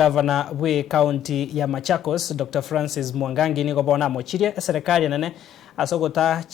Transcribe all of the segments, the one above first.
Gavana we county ya Machakos Dr. Francis Mwangangi nigo bona mochirie serikali nene asogota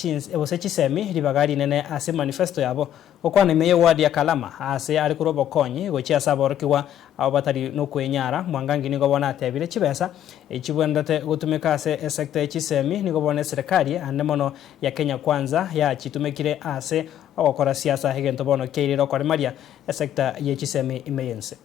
Chisemi Ribaga nene ase manifesto yabo okwana meye ward ya Kalama ase ari kurobo konyi gochia saborokiwa abatari no kwenyara. Mwangangi nigo bona atebire chibesa echibwendete gutumika ase sector ya Chisemi nigo bona serikali anemono ya Kenya Kwanza ya chitumikire ase ogokora siasa hegento bono keiriro kwa maria sector ya Chisemi imeyense.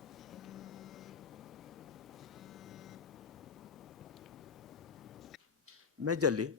Majorly,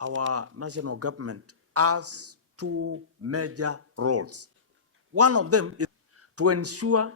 our national government has two major roles. One of them is to ensure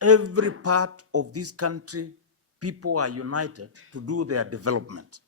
every part of this country, people are united to do their development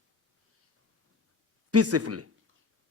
peacefully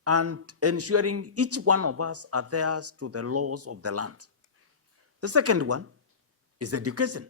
and ensuring each one of us adheres to the laws of the land. The second one is education.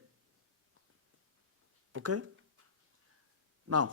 Okay? Now,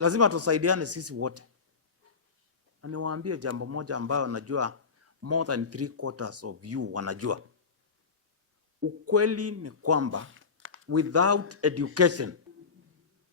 lazima tusaidiane sisi wote. Na niwaambie jambo moja ambayo najua more than 3/4 of you wanajua. Ukweli ni kwamba without education,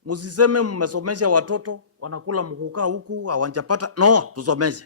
musiseme mmesomesha watoto wanakula mkukaa huku hawajapata. No, tusomeshe.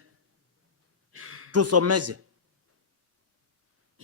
Tusomeshe.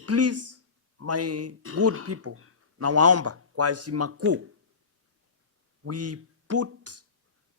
Please, my good people, na waomba kwa heshima kuu, we put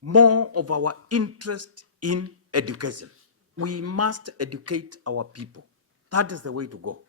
more of our interest in education. We must educate our people. That is the way to go.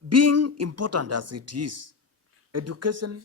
Being important as it is, education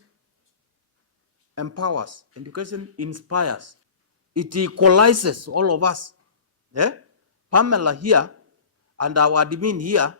empowers, education inspires, it equalizes all of us. Yeah? Pamela here and our admin here,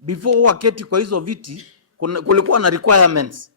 before waketi kwa hizo viti, kulikuwa na requirements.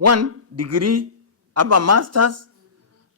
1 degree, ama masters,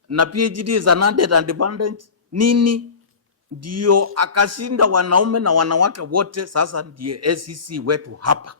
na PhD is an added advantage. Nini ndio akashinda wanaume na wanawake wote, sasa ndiye SEC wetu hapa.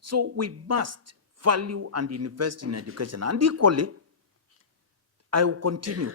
So we must value and invest in education. And equally, I will continue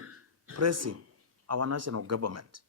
pressing our national government.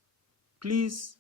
Please,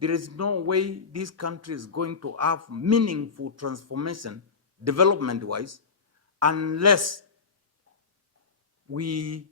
there is no way this country is going to have meaningful transformation development-wise unless we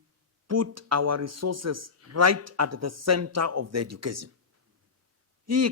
put our resources right at the center of the education. Hii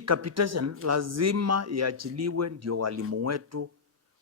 capitation lazima iachiliwe ndio walimu wetu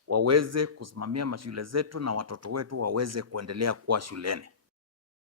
waweze kusimamia mashule zetu na watoto wetu waweze kuendelea kuwa shuleni.